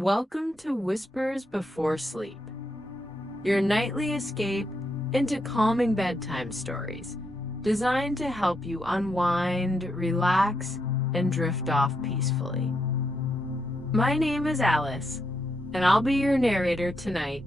Welcome to Whispers Before Sleep, your nightly escape into calming bedtime stories, designed to help you unwind, relax, and drift off peacefully. My name is Alice, and I'll be your narrator tonight.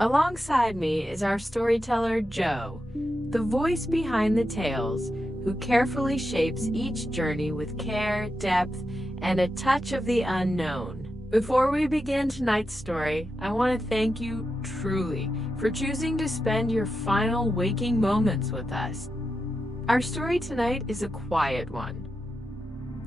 Alongside me is our storyteller, Joe, the voice behind the tales, who carefully shapes each journey with care, depth, and a touch of the unknown. Before we begin tonight's story, I want to thank you truly for choosing to spend your final waking moments with us. Our story tonight is a quiet one.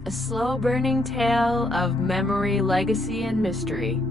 A slow-burning tale of memory, legacy, and mystery.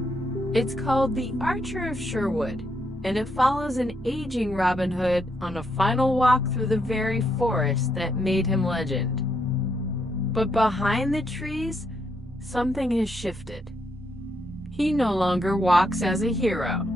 It's called The Archer of Sherwood, and it follows an aging Robin Hood on a final walk through the very forest that made him legend. But behind the trees, something has shifted. He no longer walks as a hero.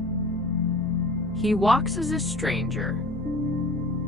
He walks as a stranger.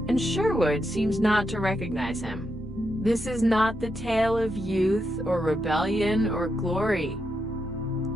And Sherwood seems not to recognize him. This is not the tale of youth or rebellion or glory.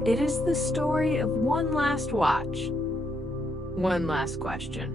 It is the story of one last watch, one last question,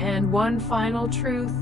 and one final truth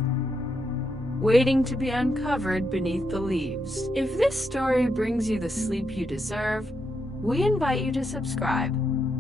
waiting to be uncovered beneath the leaves. If this story brings you the sleep you deserve, we invite you to subscribe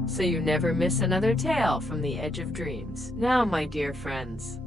so you never miss another tale from the edge of dreams. Now, my dear friends,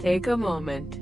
take a moment,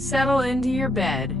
settle into your bed,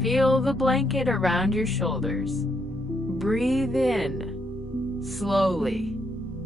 feel the blanket around your shoulders, breathe in slowly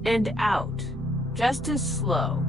and out just as slow.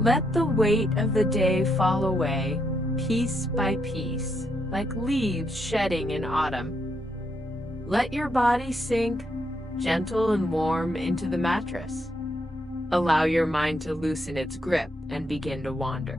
Let the weight of the day fall away piece by piece, like leaves shedding in autumn. Let your body sink, gentle and warm, into the mattress. Allow your mind to loosen its grip and begin to wander.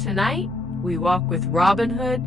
Tonight, we walk with Robin Hood.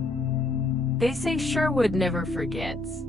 They say Sherwood never forgets,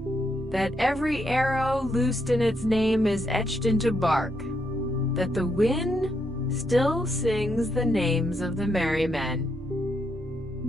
that every arrow loosed in its name is etched into bark, that the wind still sings the names of the merry men,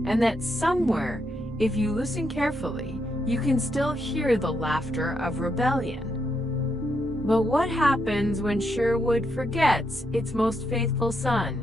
and that somewhere, if you listen carefully, you can still hear the laughter of rebellion. But what happens when Sherwood forgets its most faithful son?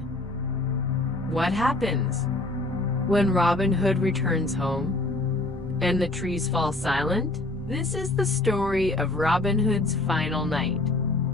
What happens when Robin Hood returns home and the trees fall silent? This is the story of Robin Hood's final night,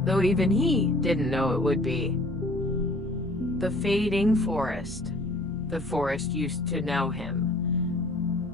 though even he didn't know it would be. The fading forest. The forest used to know him.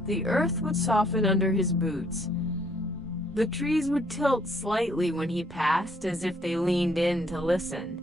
The earth would soften under his boots. The trees would tilt slightly when he passed, as if they leaned in to listen.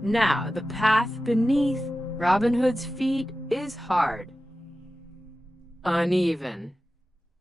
Now the path beneath Robin Hood's feet is hard, uneven,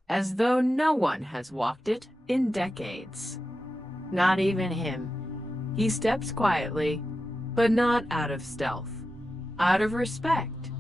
as though no one has walked it in decades. Not even him. He steps quietly, but not out of stealth, out of respect.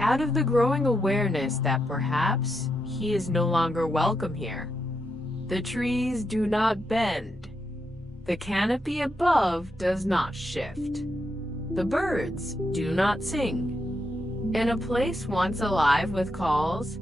Out of the growing awareness that perhaps he is no longer welcome here. The trees do not bend. The canopy above does not shift. The birds do not sing. In a place once alive with calls,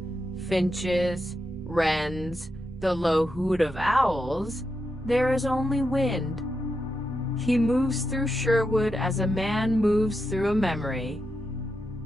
finches, wrens, the low hoot of owls, there is only wind. He moves through Sherwood as a man moves through a memory.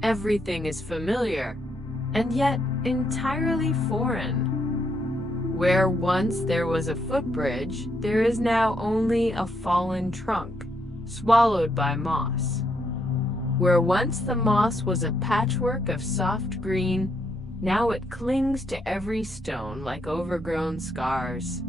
Everything is familiar, and yet entirely foreign. Where once there was a footbridge, there is now only a fallen trunk, swallowed by moss. Where once the moss was a patchwork of soft green, now it clings to every stone like overgrown scars.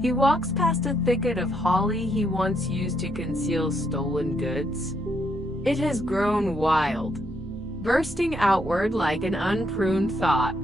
He walks past a thicket of holly he once used to conceal stolen goods. It has grown wild, bursting outward like an unpruned thought.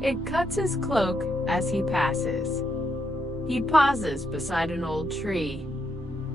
It cuts his cloak as he passes. He pauses beside an old tree.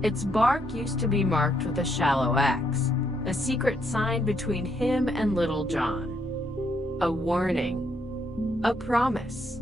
Its bark used to be marked with a shallow X, a secret sign between him and Little John. A warning, a promise,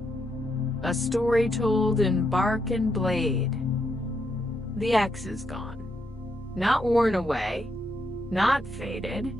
a story told in bark and blade. The X is gone, not worn away, not faded,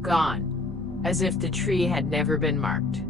gone, as if the tree had never been marked.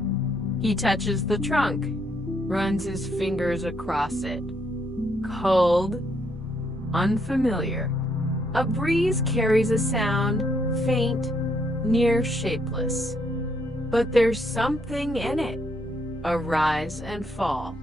He touches the trunk. runs his fingers across it. Cold, unfamiliar. A breeze carries a sound, faint, near shapeless. But there's something in it. A rise and fall.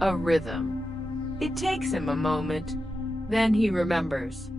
A rhythm. It takes him a moment. Then he remembers.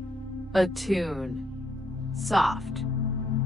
A tune. Soft.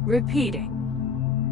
Repeating.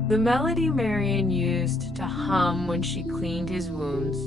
The melody Marion used to hum when she cleaned his wounds.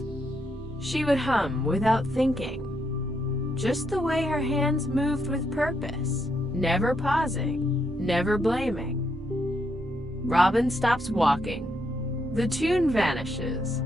She would hum without thinking. Just the way her hands moved with purpose. Never pausing. Never blaming. Robin stops walking. The tune vanishes.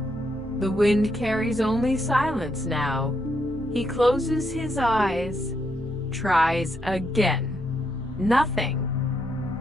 The wind carries only silence now. He closes his eyes. Tries again. Nothing.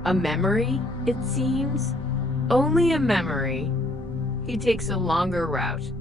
A memory, it seems. Only a memory. He takes a longer route.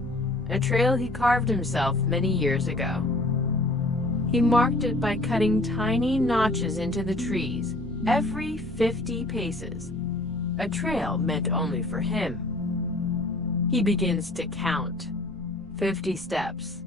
A trail he carved himself many years ago. He marked it by cutting tiny notches into the trees every 50 paces. A trail meant only for him. He begins to count. 50 steps.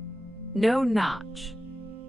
No notch.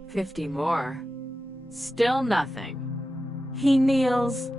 50 more. Still nothing. He kneels,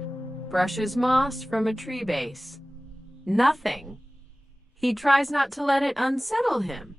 brushes moss from a tree base. Nothing. He tries not to let it unsettle him.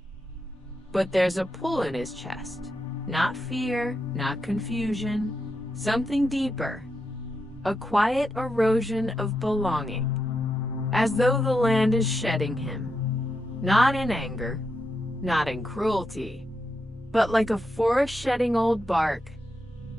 But there's a pull in his chest. Not fear, not confusion. Something deeper. A quiet erosion of belonging. As though the land is shedding him. Not in anger, not in cruelty, but like a forest shedding old bark.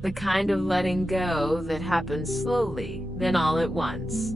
The kind of letting go that happens slowly, then all at once.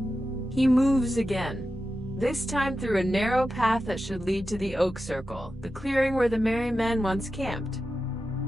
He moves again. This time through a narrow path that should lead to the oak circle, the clearing where the merry men once camped.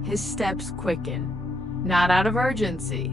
His steps quicken, not out of urgency,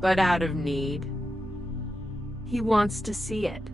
but out of need. He wants to see it,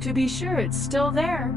to be sure it's still there.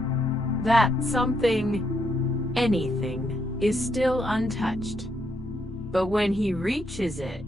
That something, anything, is still untouched. But when he reaches it,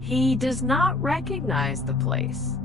he does not recognize the place.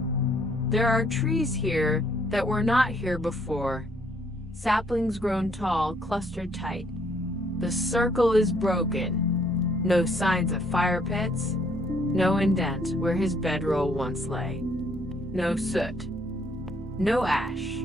There are trees here that were not here before. Saplings grown tall, clustered tight. The circle is broken. No signs of fire pits. No indent where his bedroll once lay. No soot. No ash.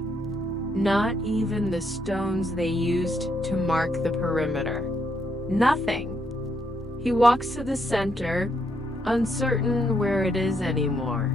Not even the stones they used to mark the perimeter. Nothing. He walks to the center, uncertain where it is anymore.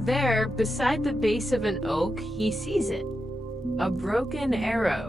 There, beside the base of an oak, he sees it. A broken arrow.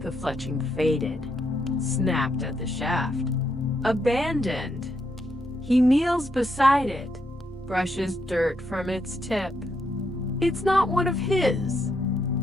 The fletching faded, snapped at the shaft. Abandoned. He kneels beside it, brushes dirt from its tip. It's not one of his.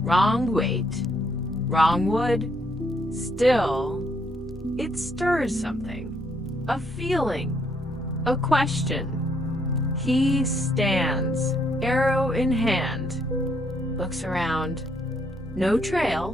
Wrong weight, wrong wood. Still, it stirs something. A feeling, a question. He stands, arrow in hand, looks around. No trail,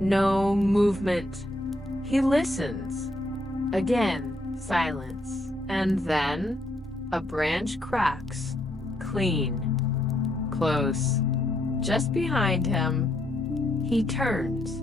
no movement. He listens. Again, silence. And then, a branch cracks, clean, close. Just behind him, he turns.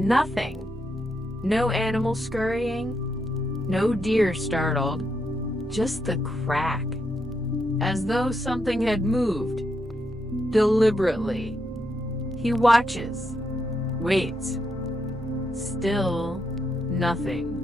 Nothing. No animal scurrying, no deer startled, just the crack, as though something had moved. Deliberately. He watches, waits. Still nothing.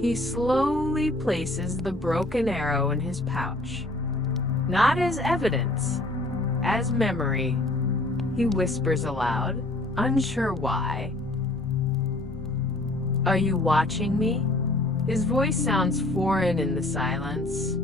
He slowly places the broken arrow in his pouch. Not as evidence, as memory. He whispers aloud, unsure why. Are you watching me? His voice sounds foreign in the silence.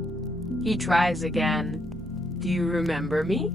He tries again. Do you remember me?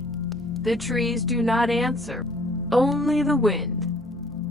The trees do not answer, only the wind.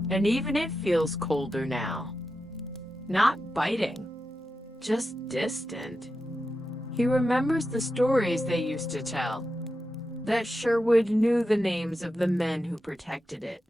And even it feels colder now. Not biting, just distant. He remembers the stories they used to tell. That Sherwood knew the names of the men who protected it.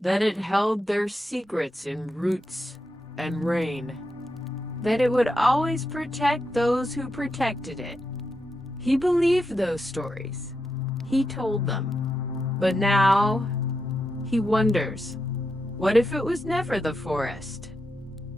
That it held their secrets in roots and rain. That it would always protect those who protected it. He believed those stories. He told them. But now, he wonders, What if it was never the forest?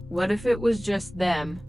What if it was just them?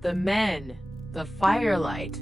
The men, the firelight,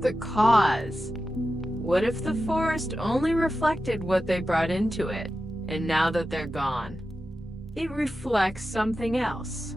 the cause. What if the forest only reflected what they brought into it, and now that they're gone, it reflects something else?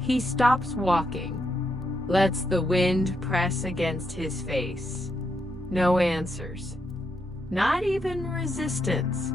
He stops walking, lets the wind press against his face. No answers. Not even resistance.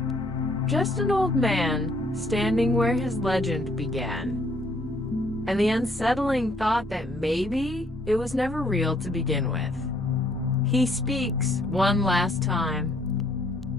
Just an old man standing where his legend began. And the unsettling thought that maybe it was never real to begin with. He speaks one last time.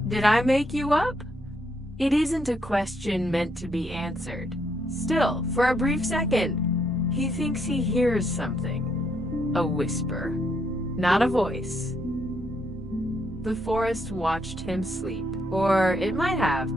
Did I make you up? It isn't a question meant to be answered. Still, for a brief second, he thinks he hears something. A whisper, not a voice. The forest watched him sleep, or it might have.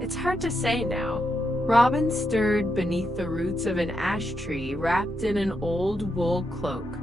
It's hard to say now. Robin stirred beneath the roots of an ash tree wrapped in an old wool cloak.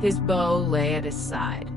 His bow lay at his side,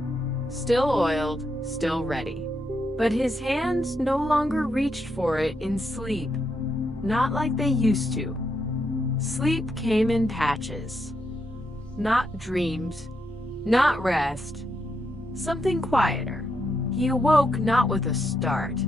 still oiled, still ready. But his hands no longer reached for it in sleep, not like they used to. Sleep came in patches. Not dreams, not rest, something quieter. He awoke not with a start,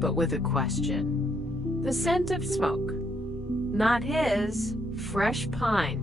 but with a question. The scent of smoke, not his, fresh pine,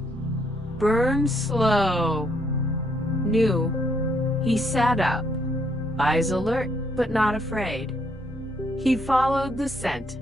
burned slow. New. He sat up, eyes alert but not afraid. He followed the scent.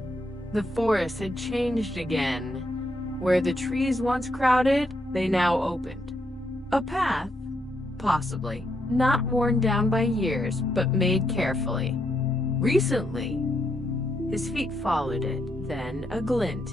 The forest had changed again. Where the trees once crowded, they now opened. A path, possibly, not worn down by years, but made carefully. Recently, his feet followed it, then a glint,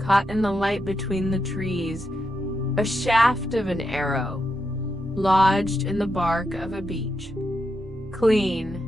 caught in the light between the trees, a shaft of an arrow, lodged in the bark of a beech. Clean,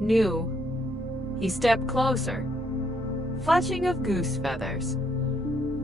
new. He stepped closer. Fletching of goose feathers,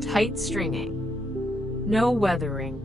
tight stringing, no weathering.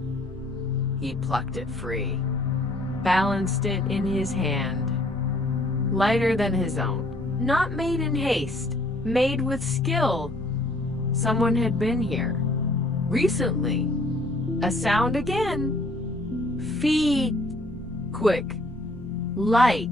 He plucked it free, balanced it in his hand, lighter than his own, not made in haste, made with skill. Someone had been here. Recently. A sound again. Feet. Quick. Light.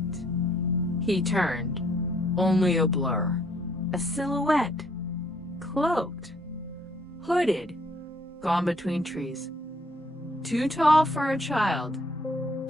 He turned. Only a blur. A silhouette. Cloaked. Hooded. Gone between trees. Too tall for a child.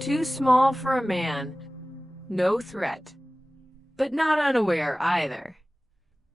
Too small for a man. No threat. But not unaware either.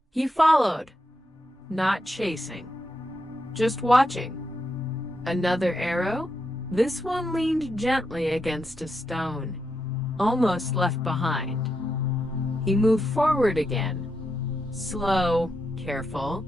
He followed. Not chasing. Just watching. Another arrow? This one leaned gently against a stone, almost left behind. He moved forward again, slow, careful,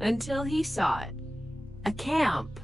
until he saw it. A camp,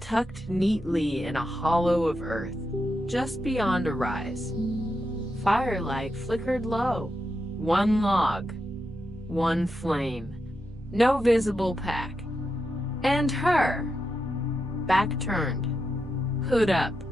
tucked neatly in a hollow of earth, just beyond a rise. Firelight flickered low. One log, one flame, no visible pack. And her, back turned, hood up,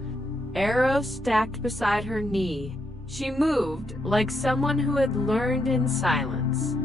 arrow stacked beside her knee. She moved like someone who had learned in silence.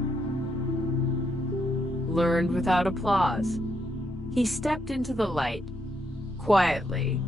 Learned without applause. He stepped into the light, quietly.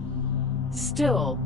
Still,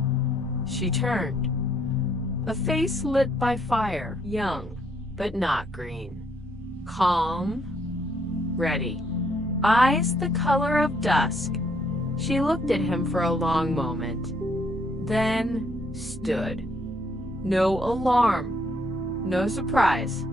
she turned. A face lit by fire, young, but not green. Calm, ready. Eyes the color of dusk. She looked at him for a long moment, then stood. No alarm, no surprise,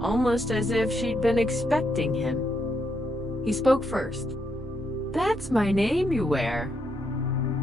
almost as if she'd been expecting him. He spoke first. "That's my name you wear."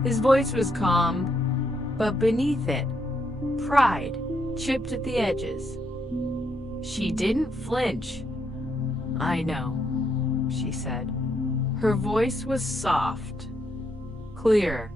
His voice was calm, but beneath it, pride chipped at the edges. She didn't flinch. "I know," she said. Her voice was soft, clear.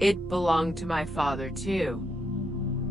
"It belonged to my father, too."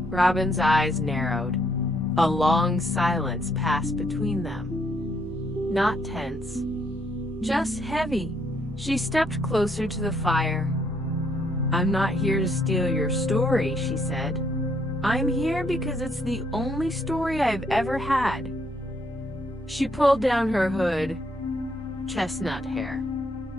Robin's eyes narrowed. A long silence passed between them. Not tense, just heavy. She stepped closer to the fire. "I'm not here to steal your story," she said. "I'm here because it's the only story I've ever had." She pulled down her hood. Chestnut hair.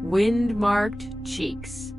Wind-marked cheeks.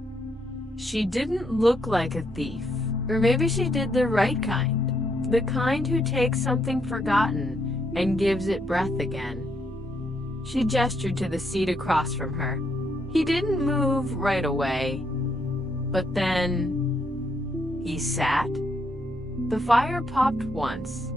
She didn't look like a thief. Or maybe she did the right kind. The kind who takes something forgotten and gives it breath again. She gestured to the seat across from her. He didn't move right away. But then he sat. The fire popped once.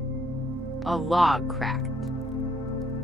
A log cracked.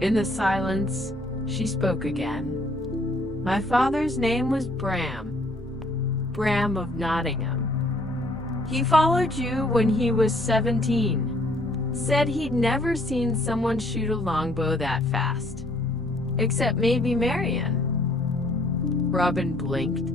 In the silence, she spoke again. My father's name was Bram of Nottingham. He followed you when he was 17. Said he'd never seen someone shoot a longbow that fast. Except maybe Marion. Robin blinked.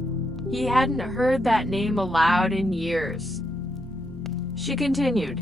He hadn't heard that name aloud in years. She continued.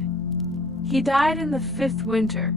He died in the 5th winter.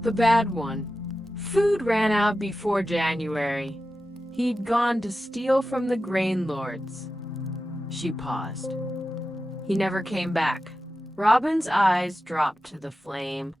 The bad one. Food ran out before January. He'd gone to steal from the grain lords. She paused. He never came back. Robin's eyes dropped to the flame.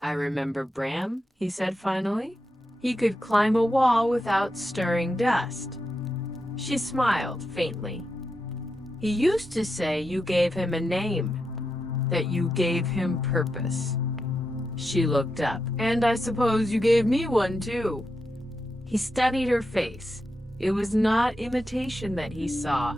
I remember Bram, he said finally. He could climb a wall without stirring dust. She smiled faintly. He used to say you gave him a name, that you gave him purpose. She looked up. And I suppose you gave me one too. He studied her face. It was not imitation that he saw.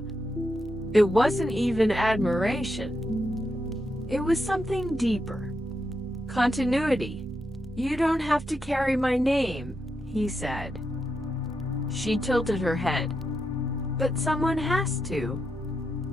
It wasn't even admiration. It was something deeper. Continuity. You don't have to carry my name, he said. She tilted her head. But someone has to.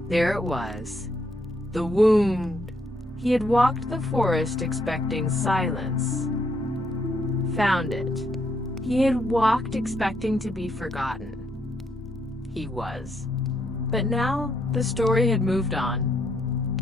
There it was. The wound. He had walked the forest expecting silence. Found it. He had walked expecting to be forgotten. He was. But now the story had moved on.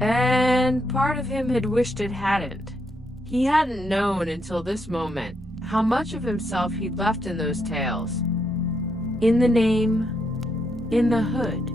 And part of him had wished it hadn't. He hadn't known until this moment how much of himself he'd left in those tales. In the name, in the hood.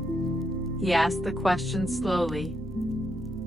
He asked the question slowly.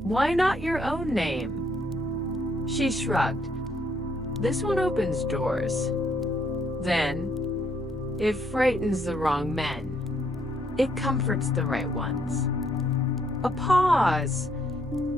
Why not your own name? She shrugged. This one opens doors. Then, it frightens the wrong men. It comforts the right ones. A pause.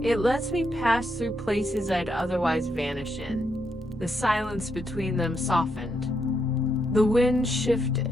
It lets me pass through places I'd otherwise vanish in. The silence between them softened. The wind shifted.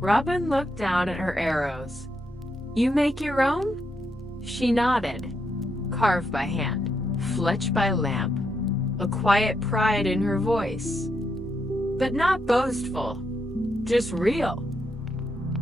Robin looked down at her arrows. You make your own? She nodded. Carved by hand, fletched by lamp. A quiet pride in her voice. But not boastful. Just real.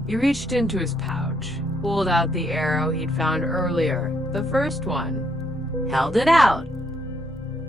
He reached into his pouch, pulled out the arrow he'd found earlier, the first one. Held it out.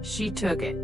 She took it.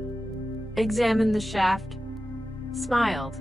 Examined the shaft. Smiled.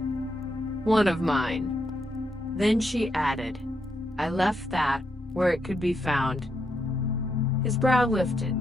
One of mine. Then she added, I left that where it could be found. His brow lifted.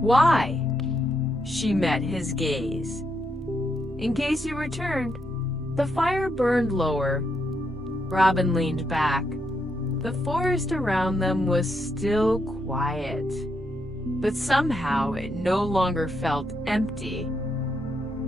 Why? She met his gaze. In case you returned. The fire burned lower. Robin leaned back. The forest around them was still quiet. But somehow it no longer felt empty.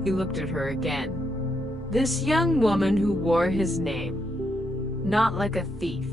He looked at her again. This young woman who wore his name. Not like a thief.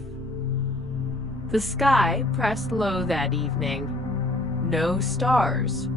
The sky pressed low that evening. No stars.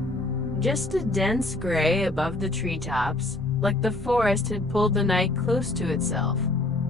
Just a dense gray above the treetops, like the forest had pulled the night close to itself,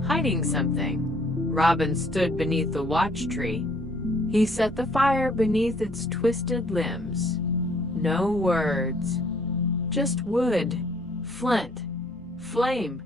hiding something. Robin stood beneath the watch tree. He set the fire beneath its twisted limbs. No words. Just wood, flint, flame.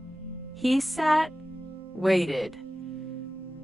He sat, waited.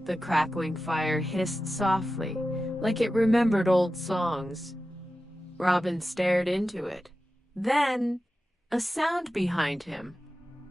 The crackling fire hissed softly, like it remembered old songs. Robin stared into it. Then, a sound behind him.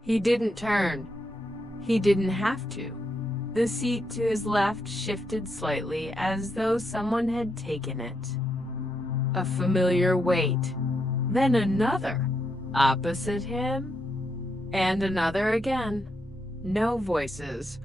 He didn't turn. He didn't have to. The seat to his left shifted slightly as though someone had taken it. A familiar weight. Then another. Opposite him. And another again. No voices.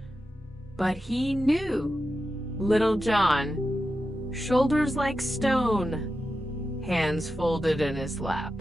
But he knew. Little John. Shoulders like stone. Hands folded in his lap.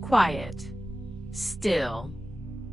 Quiet. Still.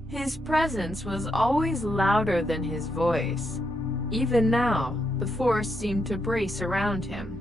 His presence was always louder than his voice. Even now, the forest seemed to brace around him.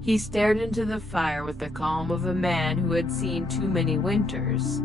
He stared into the fire with the calm of a man who had seen too many winters,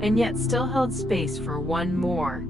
and yet still held space for one more.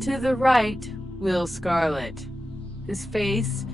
To the right, Will Scarlet, his face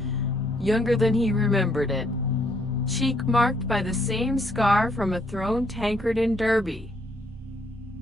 younger than he remembered it, cheek marked by the same scar from a thrown tankard in Derby.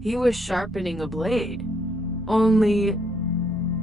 He was sharpening a blade, only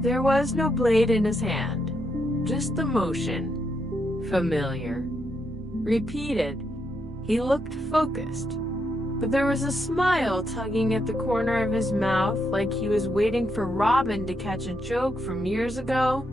there was no blade in his hand, just the motion, familiar, repeated. He looked focused, but there was a smile tugging at the corner of his mouth like he was waiting for Robin to catch a joke from years ago.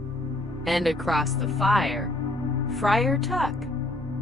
And across the fire, Friar Tuck,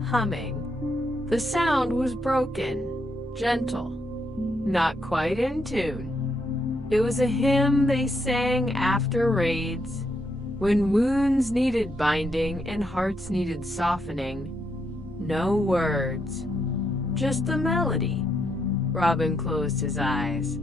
humming. The sound was broken, gentle, not quite in tune. It was a hymn they sang after raids, when wounds needed binding and hearts needed softening. No words, just the melody. Robin closed his eyes.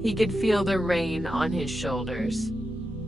He could feel the rain on his shoulders,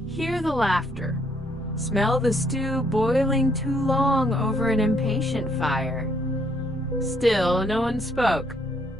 hear the laughter, smell the stew boiling too long over an impatient fire. Still, no one spoke,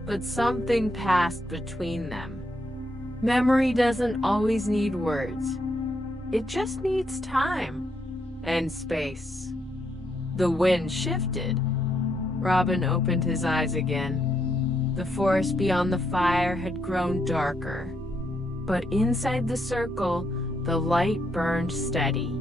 but something passed between them. Memory doesn't always need words. It just needs time and space. The wind shifted. Robin opened his eyes again. The forest beyond the fire had grown darker, but inside the circle, the light burned steady.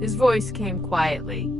His voice came quietly.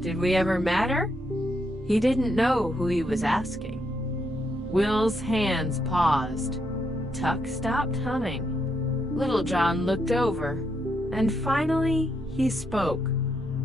Did we ever matter? He didn't know who he was asking. Will's hands paused. Tuck stopped humming. Little John looked over, and finally he spoke.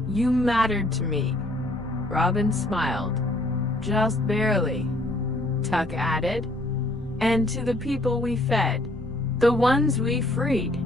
You mattered to me. Robin smiled. Just barely, Tuck added. And to the people we fed, the ones we freed.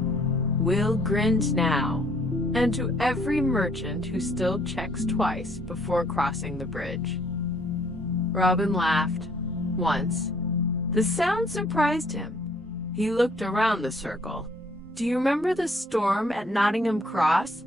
Will grinned now. And to every merchant who still checks twice before crossing the bridge. Robin laughed, once. The sound surprised him. He looked around the circle. Do you remember the storm at Nottingham Cross?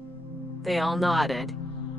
They all nodded.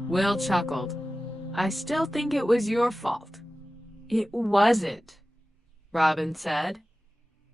Will chuckled. I still think it was your fault. It wasn't, Robin said.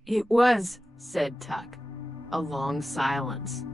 It was, said Tuck. A long silence.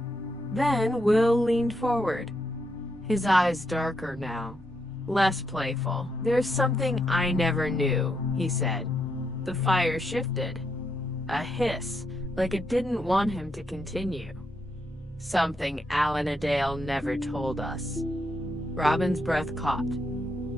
Then Will leaned forward, his eyes darker now, less playful. There's something I never knew, he said. The fire shifted, a hiss, like it didn't want him to continue. Something Alan Adale never told us. Robin's breath caught.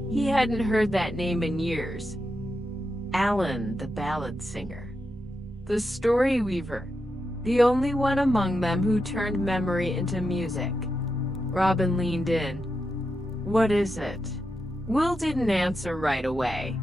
He hadn't heard that name in years. Alan, the ballad singer, the story weaver. The only one among them who turned memory into music. Robin leaned in. What is it? Will didn't answer right away.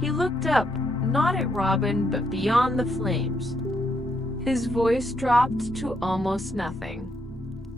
He looked up, not at Robin, but beyond the flames. His voice dropped to almost nothing.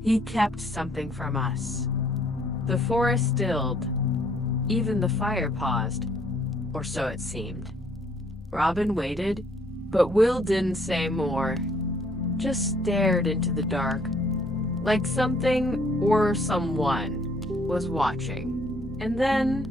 He kept something from us. The forest stilled. Even the fire paused, or so it seemed. Robin waited, but Will didn't say more. Just stared into the dark, like something or someone was watching. And then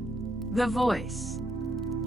the voice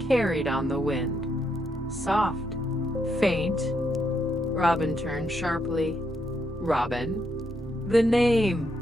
carried on the wind, soft, faint. Robin turned sharply. Robin, the name.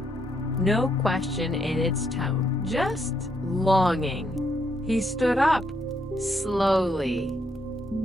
No question in its tone, just longing. He stood up, slowly.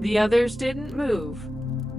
The others didn't move.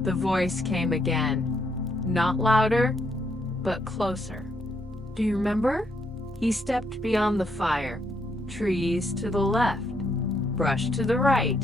The voice came again. Not louder, but closer. Do you remember? He stepped beyond the fire. Trees to the left, brush to the right.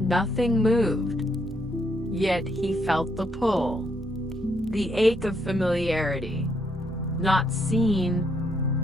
Nothing moved. Yet he felt the pull, the ache of familiarity. Not seen,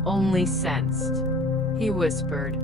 only sensed. He whispered,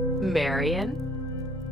Marion?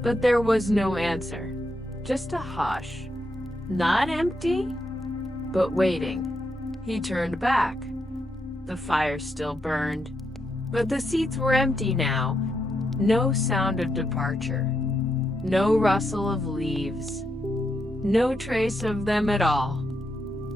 But there was no answer, just a hush. Not empty, but waiting. He turned back. The fire still burned, but the seats were empty now. No sound of departure, no rustle of leaves, no trace of them at all.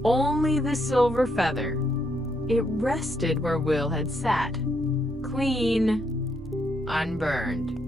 only the silver feather. It rested where Will had sat, clean, unburned.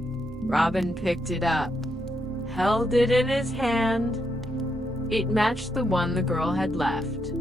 Robin picked it up, held it in his hand. It matched the one the girl had left.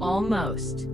Almost,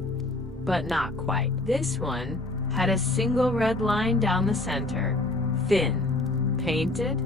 but not quite. This one had a single red line down the center, thin, painted?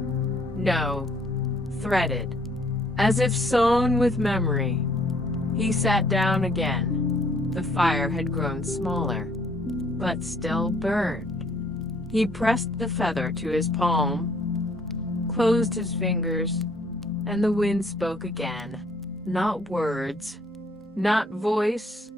No, threaded, as if sewn with memory. He sat down again. The fire had grown smaller, but still burned. He pressed the feather to his palm, closed his fingers, and the wind spoke again. Not words, not voice,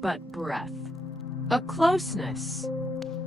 but breath. A closeness,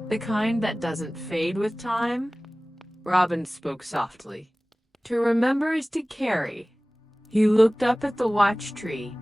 the kind that doesn't fade with time. Robin spoke softly. To remember is to carry. He looked up at the watch tree.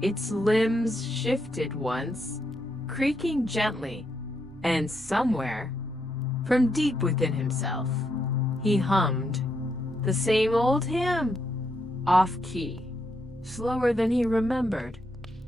Its limbs shifted once, creaking gently, and somewhere, from deep within himself, he hummed the same old hymn, off-key, slower than he remembered,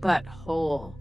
but whole.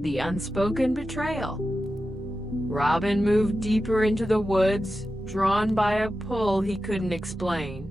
The unspoken betrayal. Robin moved deeper into the woods, drawn by a pull he couldn't explain.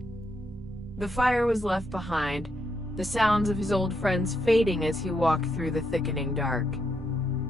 The fire was left behind, the sounds of his old friends fading as he walked through the thickening dark.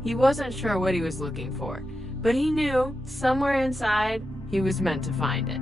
He wasn't sure what he was looking for, but he knew, somewhere inside, he was meant to find it.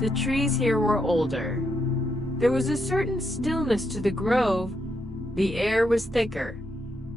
The trees here were older. There was a certain stillness to the grove. The air was thicker,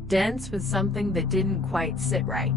dense with something that didn't quite sit right.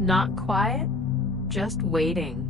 Not quiet, just waiting.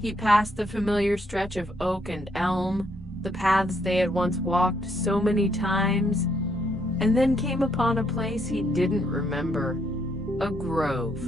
He passed the familiar stretch of oak and elm, the paths they had once walked so many times, and then came upon a place he didn't remember. A grove.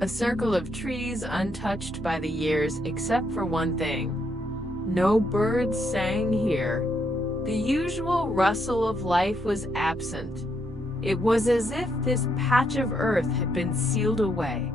A circle of trees untouched by the years except for one thing. No birds sang here. The usual rustle of life was absent. It was as if this patch of earth had been sealed away,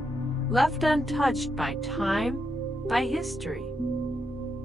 left untouched by time, by history.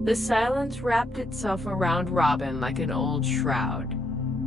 The silence wrapped itself around Robin like an old shroud.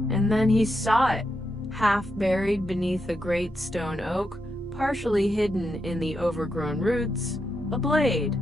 And then he saw it, half buried beneath a great stone oak, partially hidden in the overgrown roots, a blade.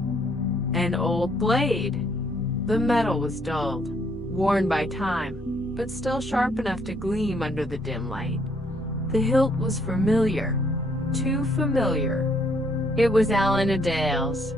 An old blade. The metal was dulled, worn by time, but still sharp enough to gleam under the dim light. The hilt was familiar, too familiar. It was Alan Adale's.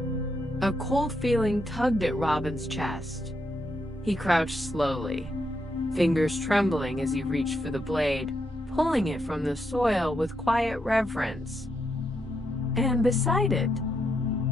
A cold feeling tugged at Robin's chest. He crouched slowly, fingers trembling as he reached for the blade, pulling it from the soil with quiet reverence. And beside it,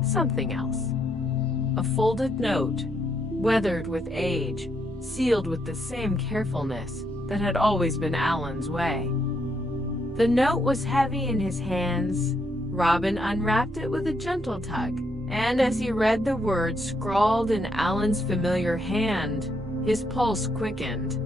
something else. A folded note, weathered with age, sealed with the same carefulness that had always been Alan's way. The note was heavy in his hands. Robin unwrapped it with a gentle tug, and as he read the words scrawled in Alan's familiar hand, his pulse quickened.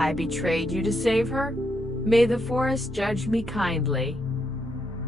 I betrayed you to save her. May the forest judge me kindly.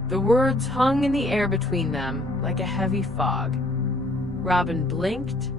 The words hung in the air between them like a heavy fog. Robin blinked.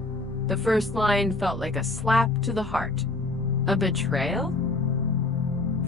The first line felt like a slap to the heart. A betrayal?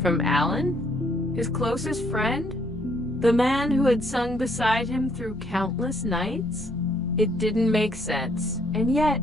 From Alan? His closest friend? The man who had sung beside him through countless nights? It didn't make sense, and yet,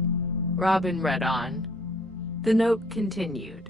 Robin read on. The note continued.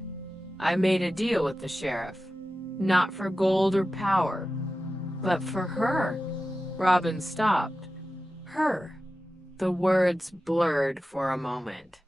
I made a deal with the sheriff, not for gold or power, but for her. Robin stopped. Her. The words blurred for a moment.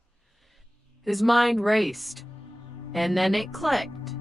His mind raced, and then it clicked.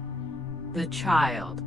The child,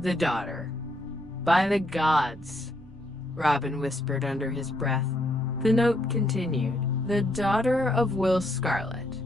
the daughter. By the gods, Robin whispered under his breath. The note continued. The daughter of Will Scarlet.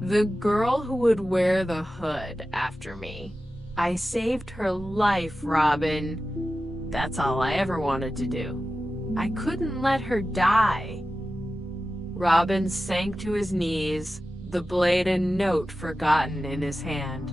The girl who would wear the hood after me. I saved her life, Robin. That's all I ever wanted to do. I couldn't let her die. Robin sank to his knees, the blade and note forgotten in his hand.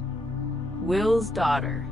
Will's daughter.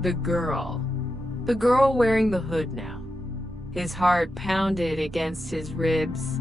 The girl wearing the hood now. His heart pounded against his ribs.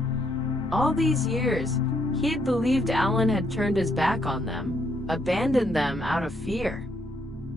All these years, he had believed Alan had turned his back on them, abandoned them out of fear.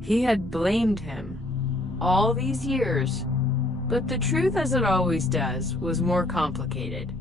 He had blamed him all these years, but the truth, as it always does, was more complicated.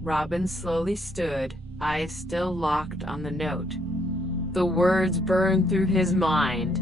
Robin slowly stood, eyes still locked on the note. The words burned through his mind.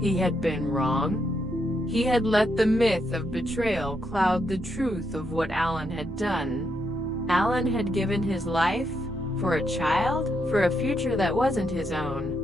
He had been wrong. He had let the myth of betrayal cloud the truth of what Alan had done. Alan had given his life for a child, for a future that wasn't his own.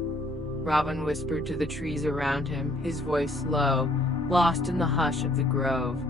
Robin whispered to the trees around him, his voice low, lost in the hush of the grove.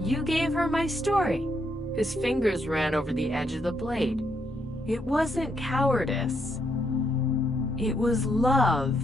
You gave her my story. His fingers ran over the edge of the blade. It wasn't cowardice. It was love.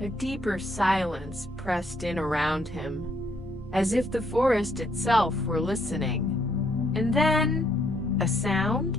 A deeper silence pressed in around him, as if the forest itself were listening. And then, a sound?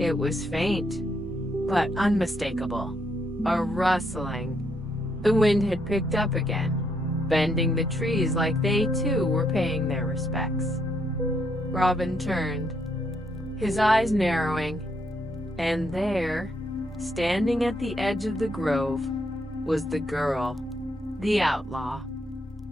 It was faint, but unmistakable. A rustling. The wind had picked up again, bending the trees like they too were paying their respects. Robin turned, his eyes narrowing, and there, standing at the edge of the grove, was the girl, the outlaw,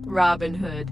Robin Hood.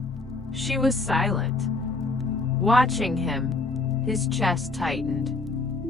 She was silent, watching him, his chest tightened.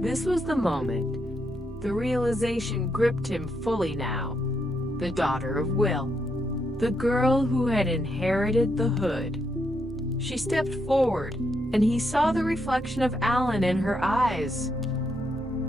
This was the moment. The realization gripped him fully now. The daughter of Will, the girl who had inherited the hood. She stepped forward, and he saw the reflection of Alan in her eyes.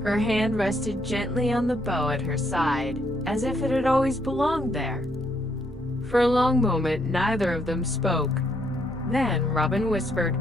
Her hand rested gently on the bow at her side, as if it had always belonged there. For a long moment, neither of them spoke. Then Robin whispered,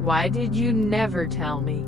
"Why did you never tell me?"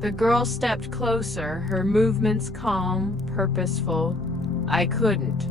The girl stepped closer, her movements calm, purposeful. "I couldn't.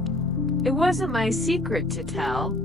It wasn't my secret to tell."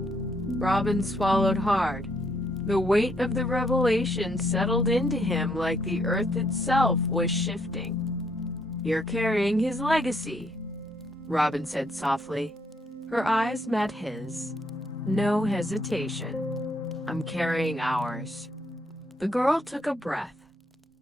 Robin swallowed hard. The weight of the revelation settled into him like the earth itself was shifting. "You're carrying his legacy," Robin said softly. Her eyes met his. No hesitation. "I'm carrying ours." The girl took a breath.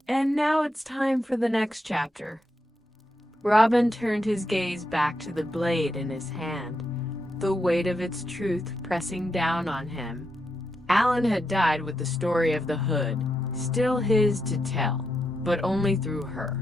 And now it's time for the next chapter. Robin turned his gaze back to the blade in his hand, the weight of its truth pressing down on him. Alan had died with the story of the hood, still his to tell, but only through her.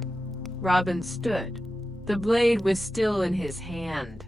Robin stood. The blade was still in his hand,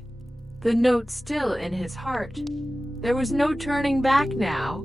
the note still in his heart. There was no turning back now.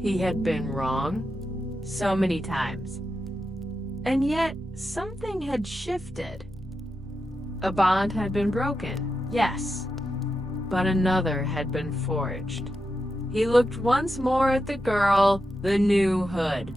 He had been wrong, so many times. And yet, something had shifted. A bond had been broken, yes, but another had been forged. He looked once more at the girl, the new hood,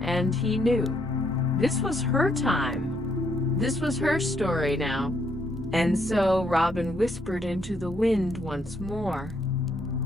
and he knew. This was her time. This was her story now. And so Robin whispered into the wind once more.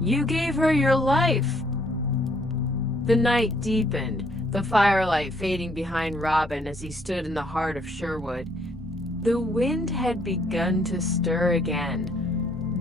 "You gave her your life." The night deepened, the firelight fading behind Robin as he stood in the heart of Sherwood. The wind had begun to stir again,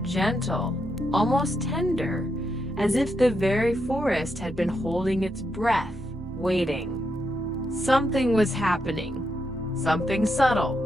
gentle, almost tender, as if the very forest had been holding its breath, waiting. Something was happening, something subtle.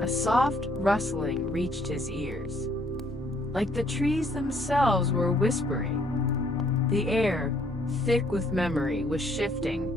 A soft rustling reached his ears, like the trees themselves were whispering. The air, thick with memory, was shifting.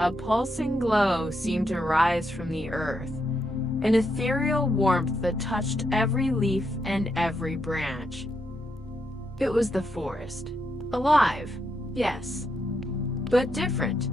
A pulsing glow seemed to rise from the earth, an ethereal warmth that touched every leaf and every branch. It was the forest. Alive, yes, but different.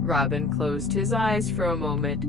Robin closed his eyes for a moment,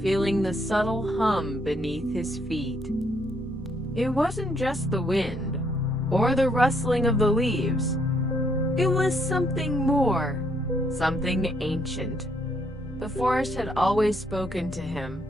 feeling the subtle hum beneath his feet. It wasn't just the wind, or the rustling of the leaves. It was something more. Something ancient. The forest had always spoken to him.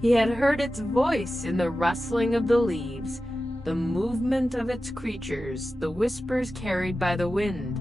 He had heard its voice in the rustling of the leaves, the movement of its creatures, the whispers carried by the wind.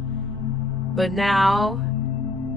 But now,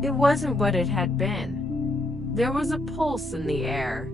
it wasn't what it had been. There was a pulse in the air,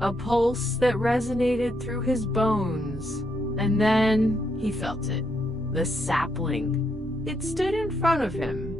a pulse that resonated through his bones. And then he felt it. The sapling. It stood in front of him.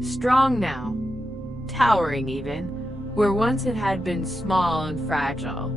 Strong now, towering even, where once it had been small and fragile.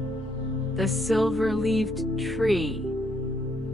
The silver-leaved tree.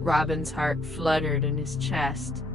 Robin's heart fluttered in his chest,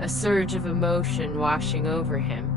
a surge of emotion washing over him.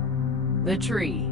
The tree.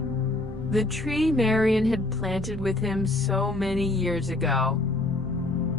The tree Marion had planted with him so many years ago.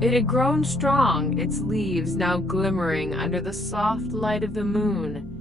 It had grown strong, its leaves now glimmering under the soft light of the moon.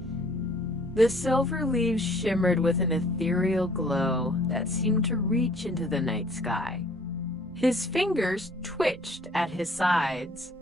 The silver leaves shimmered with an ethereal glow that seemed to reach into the night sky. His fingers twitched at his sides.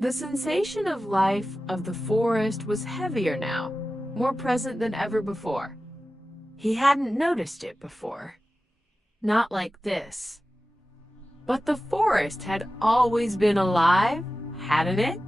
The sensation of life of the forest was heavier now, more present than ever before. He hadn't noticed it before. Not like this. But the forest had always been alive, hadn't it?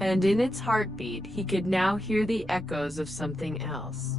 And in its heartbeat, he could now hear the echoes of something else.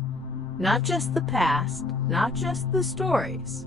Not just the past, not just the stories.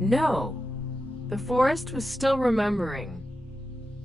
No, the forest was still remembering.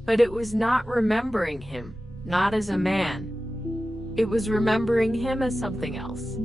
But it was not remembering him, not as a man. It was remembering him as something else.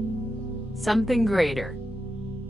Something greater.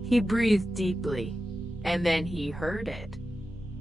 He breathed deeply, and then he heard it.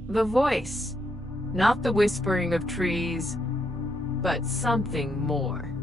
The voice, not the whispering of trees, but something more.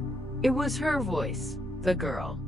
It was her voice, the girl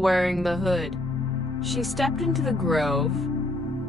wearing the hood. She stepped into the grove,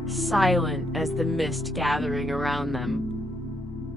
silent as the mist gathering around them.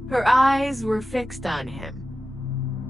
Her eyes were fixed on him.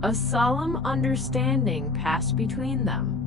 A solemn understanding passed between them.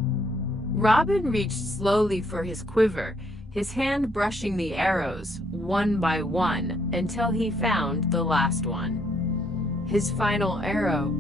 Robin reached slowly for his quiver, his hand brushing the arrows, one by one, until he found the last one. His final arrow.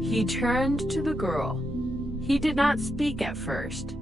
He turned to the girl. He did not speak at first.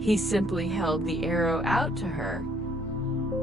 He simply held the arrow out to her.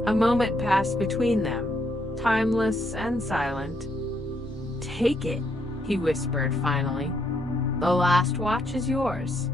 A moment passed between them, timeless and silent. "Take it," he whispered finally. "The last watch is yours."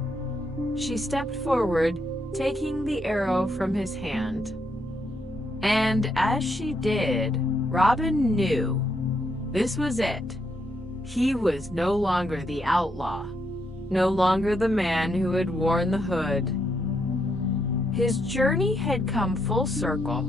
She stepped forward, taking the arrow from his hand. And as she did, Robin knew. This was it. He was no longer the outlaw, no longer the man who had worn the hood. His journey had come full circle.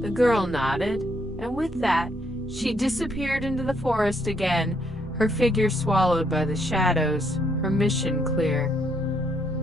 The girl nodded, and with that, she disappeared into the forest again, her figure swallowed by the shadows, her mission clear.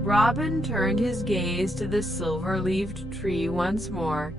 Robin turned his gaze to the silver-leaved tree once more,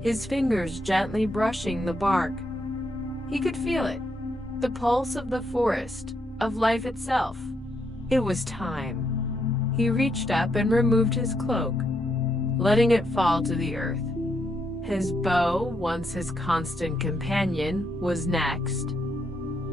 his fingers gently brushing the bark. He could feel it. The pulse of the forest, of life itself. It was time. He reached up and removed his cloak, letting it fall to the earth. His bow, once his constant companion, was next.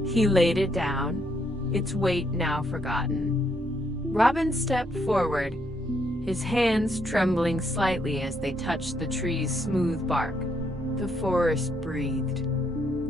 He laid it down, its weight now forgotten. Robin stepped forward, his hands trembling slightly as they touched the tree's smooth bark. The forest breathed.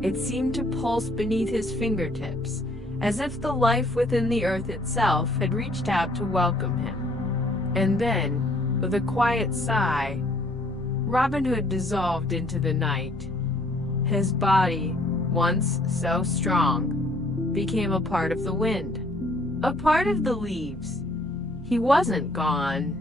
It seemed to pulse beneath his fingertips, as if the life within the earth itself had reached out to welcome him. And then, with a quiet sigh, Robin Hood dissolved into the night. His body, once so strong, became a part of the wind, a part of the leaves. He wasn't gone.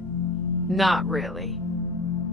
Not really.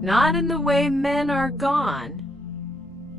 Not in the way men are gone.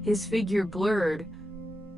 His figure blurred,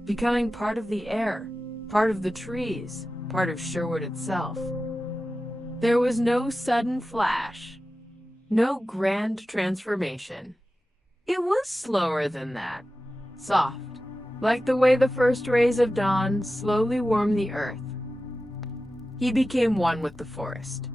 becoming part of the air, part of the trees, part of Sherwood itself. There was no sudden flash, no grand transformation. It was slower than that, soft, like the way the first rays of dawn slowly warm the earth. He became one with the forest.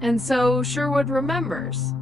And so Sherwood remembers,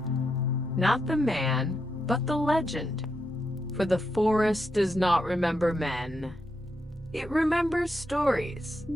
not the man, but the legend. For the forest does not remember men. It remembers stories.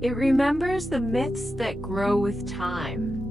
It remembers the myths that grow with time.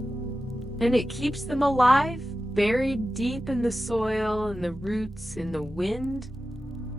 And it keeps them alive, buried deep in the soil, in the roots, in the wind.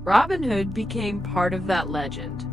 Robin Hood became part of that legend.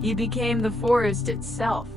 He became the forest itself.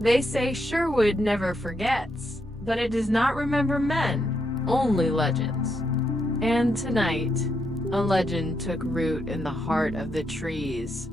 They say Sherwood never forgets, but it does not remember men, only legends. And tonight, a legend took root in the heart of the trees.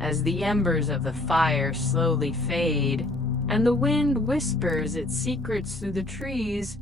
As the embers of the fire slowly fade, and the wind whispers its secrets through the trees,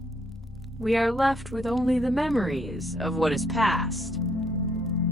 we are left with only the memories of what is past.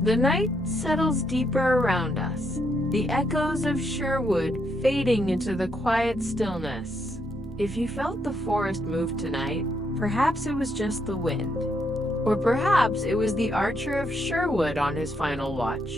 The night settles deeper around us, the echoes of Sherwood fading into the quiet stillness. If you felt the forest move tonight, perhaps it was just the wind. Or perhaps it was the Archer of Sherwood on his final watch.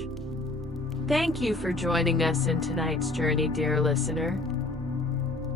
Thank you for joining us in tonight's journey, dear listener.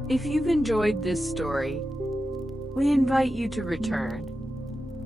If you've enjoyed this story, we invite you to return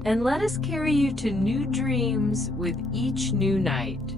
and let us carry you to new dreams with each new night.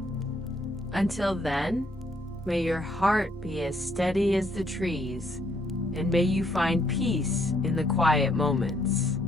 Until then, may your heart be as steady as the trees, and may you find peace in the quiet moments.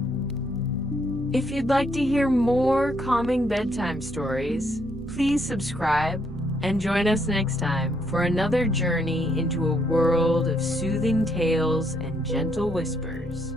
If you'd like to hear more calming bedtime stories, please subscribe and join us next time for another journey into a world of soothing tales and gentle whispers.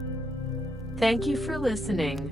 Thank you for listening.